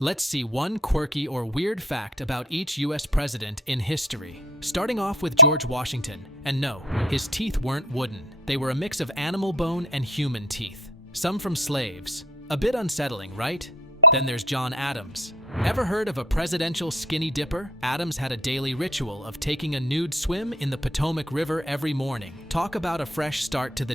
Let's see one quirky or weird fact about each US president in history. Starting off with George Washington, and no, his teeth weren't wooden. They were a mix of animal bone and human teeth, some from slaves. A bit unsettling, right? Then there's John Adams. Ever heard of a presidential skinny dipper? Adams had a daily ritual of taking a nude swim in the Potomac River every morning. Talk about a fresh start to the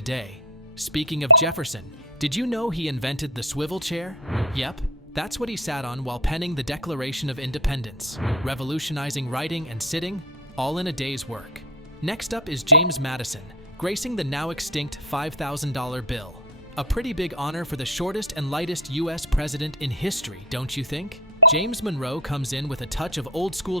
day. Speaking of Jefferson, did you know he invented the swivel chair? Yep. That's what he sat on while penning the Declaration of Independence, revolutionizing writing and sitting, all in a day's work. Next up is James Madison, gracing the now extinct $5,000 bill. A pretty big honor for the shortest and lightest US president in history, don't you think? James Monroe comes in with a touch of old-school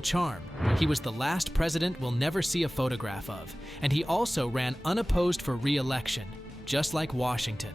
charm. He was the last president we'll never see a photograph of, and he also ran unopposed for re-election, just like Washington.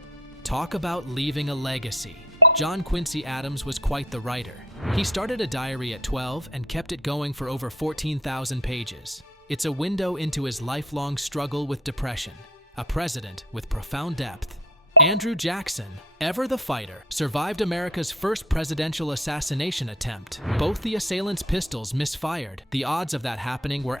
Talk about leaving a legacy. John Quincy Adams was quite the writer. He started a diary at 12 and kept it going for over 14,000 pages. It's a window into his lifelong struggle with depression, a president with profound depth. Andrew Jackson, ever the fighter, survived America's first presidential assassination attempt. Both the assailants' pistols misfired. The odds of that happening were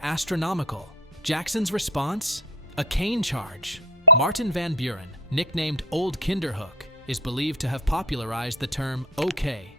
astronomical. Jackson's response? A cane charge. Martin Van Buren, nicknamed Old Kinderhook, is believed to have popularized the term okay.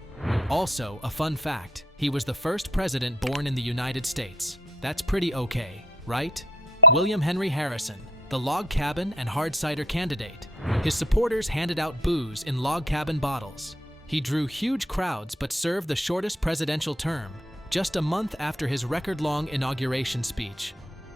Also, a fun fact, he was the first president born in the United States. That's pretty okay, right? William Henry Harrison, the log cabin and hard cider candidate. His supporters handed out booze in log cabin bottles. He drew huge crowds but served the shortest presidential term, just a month after his record-long inauguration speech.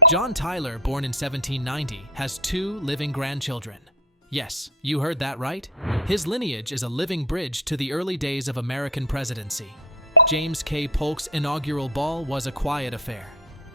John Tyler, born in 1790, has 2 living grandchildren. Yes, you heard that right. His lineage is a living bridge to the early days of American presidency. James K. Polk's inaugural ball was a quiet affair.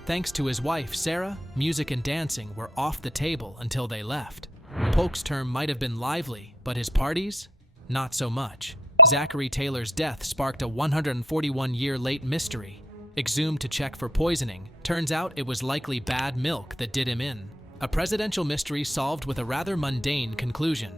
Thanks to his wife, Sarah, music and dancing were off the table until they left. Polk's term might have been lively, but his parties? Not so much. Zachary Taylor's death sparked a 141-year late mystery. Exhumed to check for poisoning, turns out it was likely bad milk that did him in. A presidential mystery solved with a rather mundane conclusion.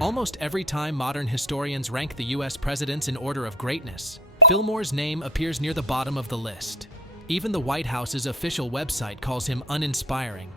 Almost every time modern historians rank the US presidents in order of greatness, Fillmore's name appears near the bottom of the list. Even the White House's official website calls him uninspiring.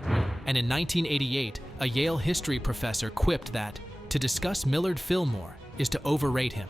And in 1988, a Yale history professor quipped that, to discuss Millard Fillmore is to overrate him.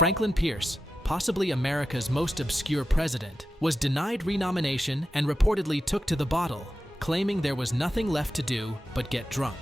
Franklin Pierce, possibly America's most obscure president, was denied renomination and reportedly took to the bottle, claiming there was nothing left to do but get drunk.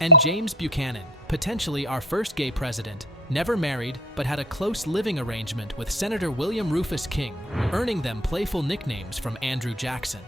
And James Buchanan, potentially our first gay president, never married but had a close living arrangement with Senator William Rufus King, earning them playful nicknames from Andrew Jackson.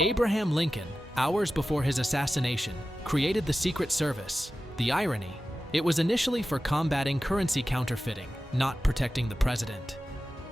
Abraham Lincoln, hours before his assassination, created the Secret Service. The irony? It was initially for combating currency counterfeiting, not protecting the president.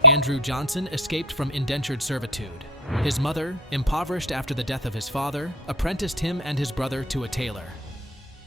Andrew Johnson escaped from indentured servitude. His mother, impoverished after the death of his father, apprenticed him and his brother to a tailor.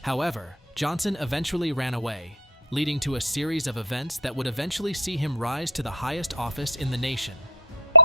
However, Johnson eventually ran away, leading to a series of events that would eventually see him rise to the highest office in the nation.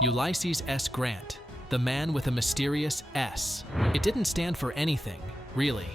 Ulysses S. Grant, the man with a mysterious S. It didn't stand for anything, really.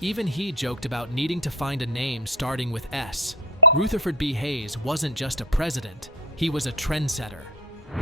Even he joked about needing to find a name starting with S. Rutherford B. Hayes wasn't just a president, he was a trendsetter.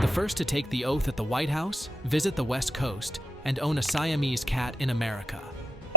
The first to take the oath at the White House, visit the West Coast, and own a Siamese cat in America.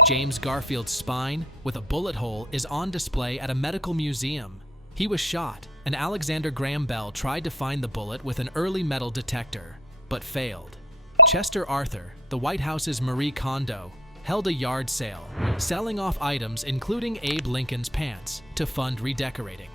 James Garfield's spine, with a bullet hole, is on display at a medical museum. He was shot, and Alexander Graham Bell tried to find the bullet with an early metal detector, but failed. Chester Arthur, the White House's Marie Kondo, held a yard sale, selling off items including Abe Lincoln's pants to fund redecorating.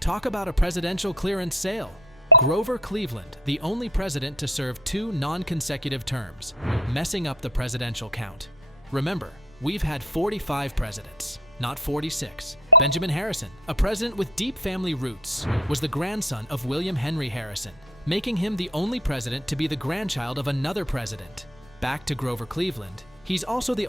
Talk about a presidential clearance sale. Grover Cleveland, the only president to serve 2 non-consecutive terms, messing up the presidential count. Remember, we've had 45 presidents, not 46. Benjamin Harrison, a president with deep family roots, was the grandson of William Henry Harrison, making him the only president to be the grandchild of another president. Back to Grover Cleveland, he's also the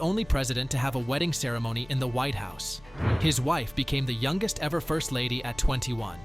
only president to have a wedding ceremony in the White House. His wife became the youngest ever First Lady at 21.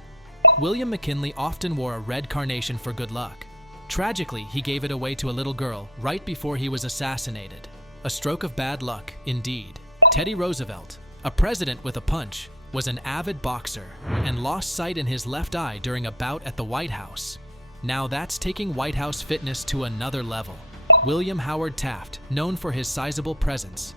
William McKinley often wore a red carnation for good luck. Tragically, he gave it away to a little girl right before he was assassinated. A stroke of bad luck, indeed. Teddy Roosevelt, a president with a punch, was an avid boxer and lost sight in his left eye during a bout at the White House. Now that's taking White House fitness to another level. William Howard Taft, known for his sizable presence,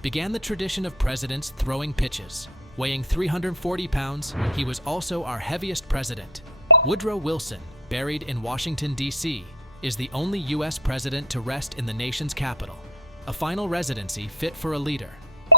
began the tradition of presidents throwing pitches. Weighing 340 pounds, he was also our heaviest president. Woodrow Wilson, buried in Washington, D.C., is the only U.S. president to rest in the nation's capital, a final residency fit for a leader.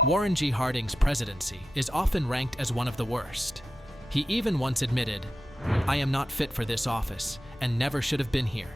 Warren G. Harding's presidency is often ranked as one of the worst. He even once admitted, "I am not fit for this office and never should have been here."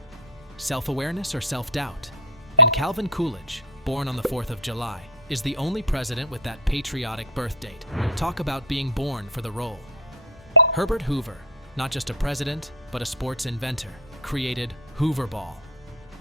Self-awareness or self-doubt? And Calvin Coolidge, born on the 4th of July, is the only president with that patriotic birth date. Talk about being born for the role. Herbert Hoover, not just a president, but a sports inventor, created Hoover Ball.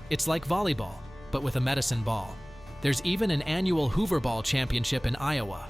It's like volleyball, but with a medicine ball. There's even an annual Hoover Ball championship in Iowa.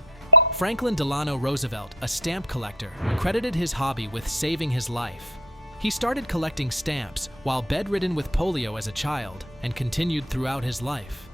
Franklin Delano Roosevelt, a stamp collector, credited his hobby with saving his life. He started collecting stamps while bedridden with polio as a child and continued throughout his life.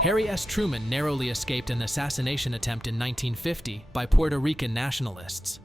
Harry S. Truman narrowly escaped an assassination attempt in 1950 by Puerto Rican nationalists.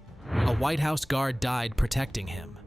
A White House guard died protecting him.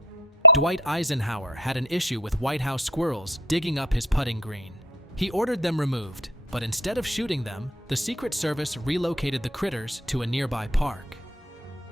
Dwight Eisenhower had an issue with White House squirrels digging up his putting green. He ordered them removed, but instead of shooting them, the Secret Service relocated the critters to a nearby park.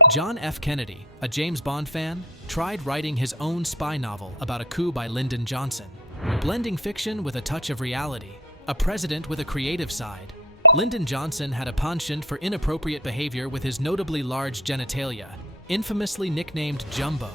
John F. Kennedy, a James Bond fan, tried writing his own spy novel about a coup by Lyndon Johnson. Blending fiction with a touch of reality, a president with a creative side, Lyndon Johnson had a penchant for inappropriate behavior with his notably large genitalia, infamously nicknamed Jumbo.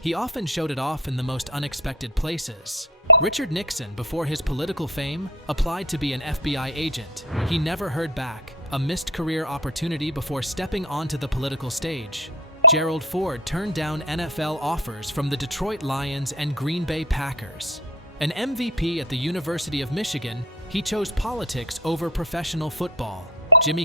He often showed it off in the most unexpected places. Richard Nixon, before his political fame, applied to be an FBI agent. He never heard back, a missed career opportunity before stepping onto the political stage. Gerald Ford turned down NFL offers from the Detroit Lions and Green Bay Packers. An MVP at the University of Michigan, he chose politics over professional football. Jimmy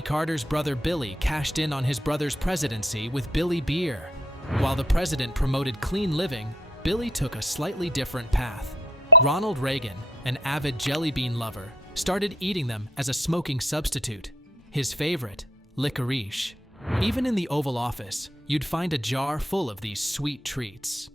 Carter's brother Billy cashed in on his brother's presidency with Billy Beer. While the president promoted clean living, Billy took a slightly different path. Ronald Reagan, an avid jelly bean lover, started eating them as a smoking substitute. His favorite, licorice. Even in the Oval Office, you'd find a jar full of these sweet treats.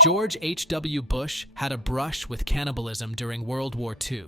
George H.W. Bush had a brush with cannibalism during World War II.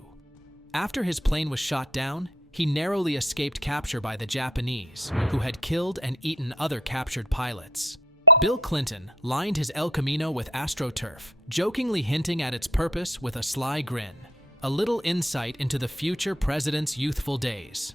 After his plane was shot down, he narrowly escaped capture by the Japanese, who had killed and eaten other captured pilots. Bill Clinton lined his El Camino with AstroTurf, jokingly hinting at its purpose with a sly grin. A little insight into the future president's youthful days.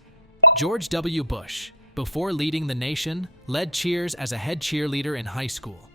George W. Bush, before leading the nation, led cheers as a head cheerleader in high school.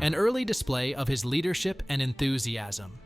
An early display of his leadership and enthusiasm.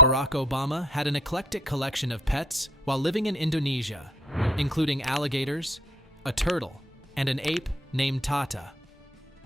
Barack Obama had an eclectic collection of pets while living in Indonesia, including alligators, a turtle, and an ape named Tata.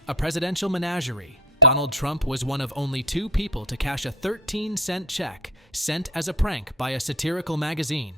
A presidential menagerie, Donald Trump was one of only 2 people to cash a 13-cent check sent as a prank by a satirical magazine.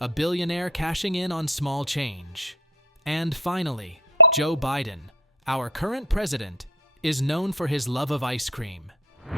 A billionaire cashing in on small change. And finally, Joe Biden, our current president, is known for his love of ice cream.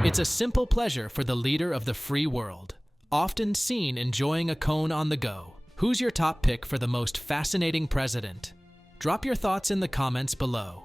It's a simple pleasure for the leader of the free world, often seen enjoying a cone on the go. Who's your top pick for the most fascinating president? Drop your thoughts in the comments below.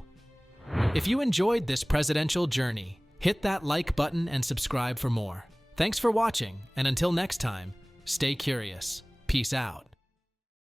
If you enjoyed this presidential journey, hit that like button and subscribe for more. Thanks for watching, and until next time, stay curious. Peace out.